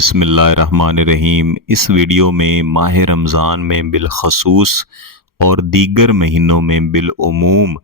بسم اللہ الرحمن الرحیم۔ اس ویڈیو میں ماہ رمضان میں بالخصوص اور دیگر مہینوں میں بالعموم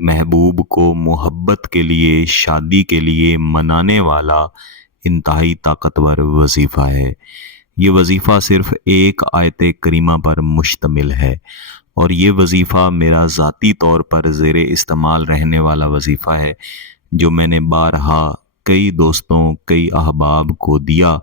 محبوب کو محبت کے لیے، شادی کے لیے منانے والا انتہائی طاقتور وظیفہ ہے۔ یہ وظیفہ صرف ایک آیت کریمہ پر مشتمل ہے اور یہ وظیفہ میرا ذاتی طور پر زیر استعمال رہنے والا وظیفہ ہے جو میں نے بارہا کئی دوستوں، کئی احباب کو دیا۔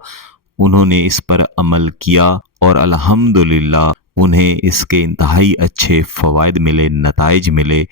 انہوں نے اس پر عمل کیا اور الحمدللہ انہیں اس کے انتہائی اچھے فوائد ملے، نتائج ملے۔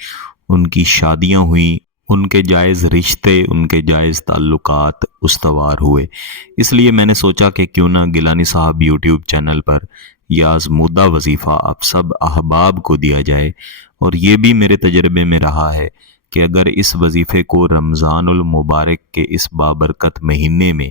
ان کی شادیاں ہوئیں، ان کے جائز رشتے، ان کے جائز تعلقات استوار ہوئے۔ اس لیے میں نے سوچا کہ کیوں نہ گیلانی صاحب یوٹیوب چینل پر یہ آزمودہ وظیفہ آپ سب احباب کو دیا جائے۔ اور یہ بھی میرے تجربے میں رہا ہے کہ اگر اس وظیفے کو رمضان المبارک کے اس بابرکت مہینے میں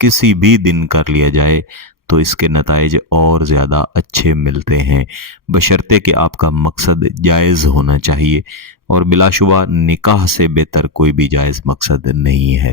کسی بھی دن کر لیا جائے تو اس کے نتائج اور زیادہ اچھے ملتے ہیں، بشرطے کہ آپ کا مقصد جائز ہونا چاہیے، اور بلا شبہ نکاح سے بہتر کوئی بھی جائز مقصد نہیں ہے۔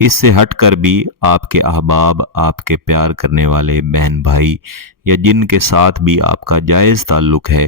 اس سے ہٹ کر بھی آپ کے احباب، آپ کے پیار کرنے والے بہن بھائی یا جن کے ساتھ بھی آپ کا جائز تعلق ہے،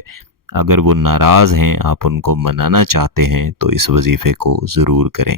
اگر وہ ناراض ہیں، آپ ان کو منانا چاہتے ہیں تو اس وظیفے کو ضرور کریں۔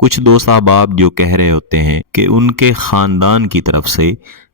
کچھ دوست احباب جو کہہ رہے ہوتے ہیں کہ ان کے خاندان کی طرف سے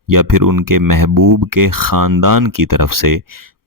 یا پھر ان کے محبوب کے خاندان کی طرف سے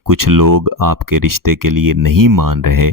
کچھ لوگ آپ کے رشتے کے لیے نہیں مان رہے،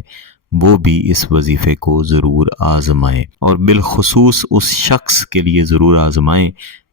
وہ بھی اس وظیفے کو ضرور آزمائیں، اور بالخصوص اس شخص کے لیے ضرور آزمائیں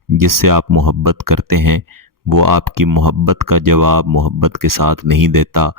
جس سے آپ محبت کرتے ہیں۔ وہ آپ کی محبت کا جواب محبت کے ساتھ نہیں دیتا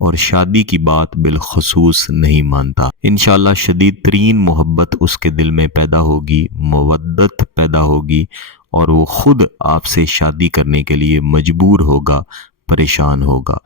اور شادی کی بات بالخصوص نہیں مانتا۔ انشاءاللہ شدید ترین محبت اس کے دل میں پیدا ہوگی، مودت پیدا ہوگی، اور وہ خود آپ سے شادی کرنے کے لیے مجبور ہوگا، پریشان ہوگا۔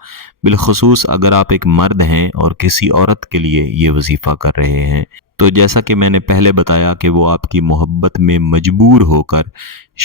بالخصوص اگر آپ ایک مرد ہیں اور کسی عورت کے لیے یہ وظیفہ کر رہے ہیں تو جیسا کہ میں نے پہلے بتایا کہ وہ آپ کی محبت میں مجبور ہو کر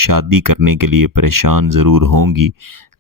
شادی کرنے کے لیے پریشان ضرور ہوں گی،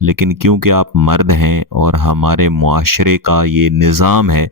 لیکن کیونکہ آپ مرد ہیں اور ہمارے معاشرے کا یہ نظام ہے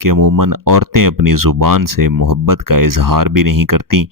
کہ عموماً عورتیں اپنی زبان سے محبت کا اظہار بھی نہیں کرتی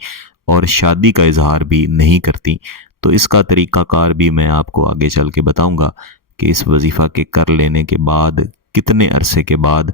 اور شادی کا اظہار بھی نہیں کرتی، تو اس کا طریقہ کار بھی میں آپ کو آگے چل کے بتاؤں گا کہ اس وظیفہ کے کر لینے کے بعد کتنے عرصے کے بعد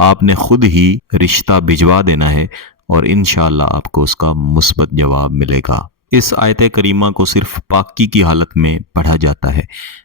آپ نے خود ہی رشتہ بھجوا دینا ہے اور انشاءاللہ آپ کو اس کا مثبت جواب ملے گا۔ اس آیت کریمہ کو صرف پاکی کی حالت میں پڑھا جاتا ہے۔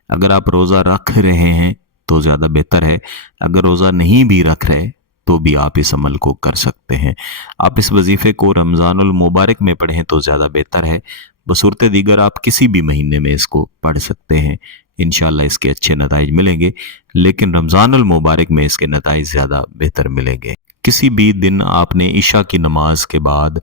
اگر آپ روزہ رکھ رہے ہیں تو زیادہ بہتر ہے، اگر روزہ نہیں بھی رکھ رہے تو بھی آپ اس عمل کو کر سکتے ہیں۔ آپ اس وظیفے کو رمضان المبارک میں پڑھیں تو زیادہ بہتر ہے، بصورت دیگر آپ کسی بھی مہینے میں اس کو پڑھ سکتے ہیں، انشاءاللہ اس کے اچھے نتائج ملیں گے، لیکن رمضان المبارک میں اس کے نتائج زیادہ بہتر ملیں گے۔ کسی بھی دن آپ نے عشاء کی نماز کے بعد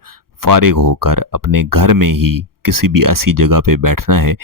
فارغ ہو کر اپنے گھر میں ہی کسی بھی ایسی جگہ پہ بیٹھنا ہے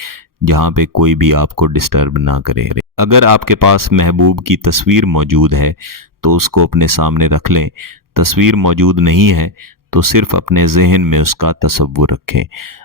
جہاں پہ کوئی بھی آپ کو ڈسٹرب نہ کرے۔ اگر آپ کے پاس محبوب کی تصویر موجود ہے تو اس کو اپنے سامنے رکھ لیں، تصویر موجود نہیں ہے تو صرف اپنے ذہن میں اس کا تصور رکھیں،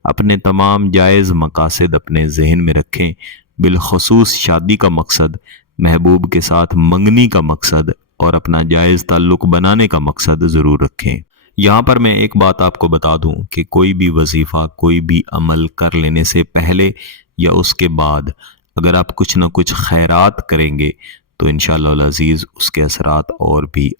اپنے تمام جائز مقاصد اپنے ذہن میں رکھیں، بالخصوص شادی کا مقصد، محبوب کے ساتھ منگنی کا مقصد اور اپنا جائز تعلق بنانے کا مقصد ضرور رکھیں۔ یہاں پر میں ایک بات آپ کو بتا دوں کہ کوئی بھی وظیفہ، کوئی بھی عمل کر لینے سے پہلے یا اس کے بعد اگر آپ کچھ نہ کچھ خیرات کریں گے تو انشاءاللہ العزیز اس کے اثرات اور بھی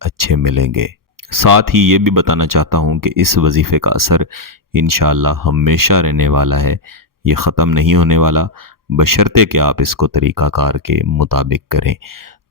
اچھے ملیں گے۔ ساتھ ہی یہ بھی بتانا چاہتا ہوں کہ اس وظیفے کا اثر انشاءاللہ ہمیشہ رہنے والا ہے، یہ ختم نہیں ہونے والا، بشرطے کہ آپ اس کو طریقہ کار کے مطابق کریں۔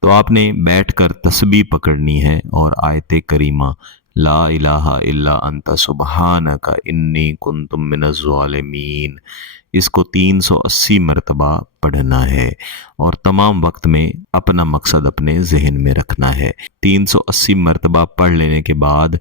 تو آپ نے بیٹھ کر تسبیح پکڑنی ہے اور آیت کریمہ لا الہ الا انت سبحانک انی کنت من الظالمین، اس کو 380 مرتبہ پڑھنا ہے اور تمام وقت میں اپنا مقصد اپنے ذہن میں رکھنا ہے۔ 380 مرتبہ پڑھ لینے کے بعد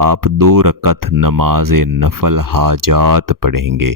آپ 2 رکعت نماز نفل حاجات پڑھیں گے۔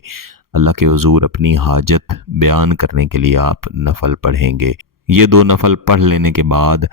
اللہ کے حضور اپنی حاجت بیان کرنے کے لیے آپ نفل پڑھیں گے۔ یہ 2 نفل پڑھ لینے کے بعد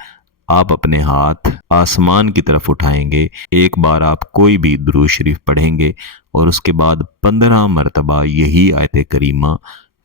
آپ اپنے ہاتھ آسمان کی طرف اٹھائیں گے، ایک بار آپ کوئی بھی درود شریف پڑھیں گے اور اس کے بعد 15 مرتبہ یہی آیت کریمہ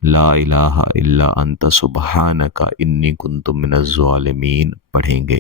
لا الہ الا انت سبحانک انی کنت من الظالمین پڑھیں گے۔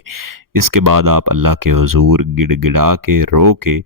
اس کے بعد آپ اللہ کے حضور گڑ گڑا کے رو کے،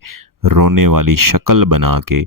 رونے والی شکل بنا کے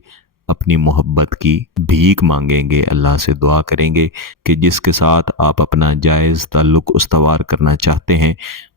اپنی محبت کی بھیک مانگیں گے، اللہ سے دعا کریں گے کہ جس کے ساتھ آپ اپنا جائز تعلق استوار کرنا چاہتے ہیں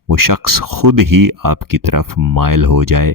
وہ شخص خود ہی آپ کی طرف مائل ہو جائے،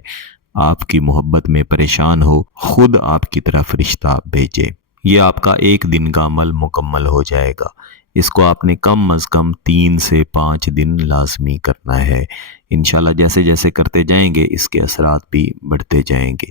آپ کی محبت میں پریشان ہو، خود آپ کی طرف رشتہ بھیجے۔ یہ آپ کا ایک دن کا عمل مکمل ہو جائے گا۔ اس کو آپ نے کم از کم 3 سے 5 دن لازمی کرنا ہے۔ انشاءاللہ جیسے جیسے کرتے جائیں گے اس کے اثرات بھی بڑھتے جائیں گے۔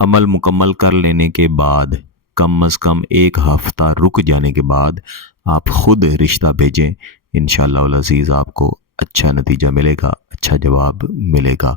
عمل مکمل کر لینے کے بعد کم از کم 1 ہفتہ رک جانے کے بعد آپ خود رشتہ بھیجیں، انشاءاللہ العزیز آپ کو اچھا نتیجہ ملے گا، اچھا جواب ملے گا۔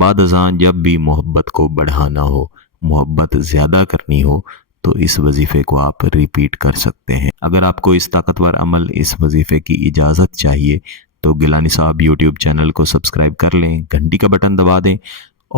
بعد ازاں جب بھی محبت کو بڑھانا ہو، محبت زیادہ کرنی ہو تو اس وظیفے کو آپ ریپیٹ کر سکتے ہیں۔ اگر آپ کو اس طاقتور عمل، اس وظیفے کی اجازت چاہیے تو گیلانی صاحب یوٹیوب چینل کو سبسکرائب کر لیں، گھنٹی کا بٹن دبا دیں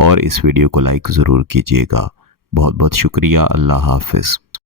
اور اس ویڈیو کو لائک ضرور کیجیے گا۔ بہت بہت شکریہ۔ اللہ حافظ۔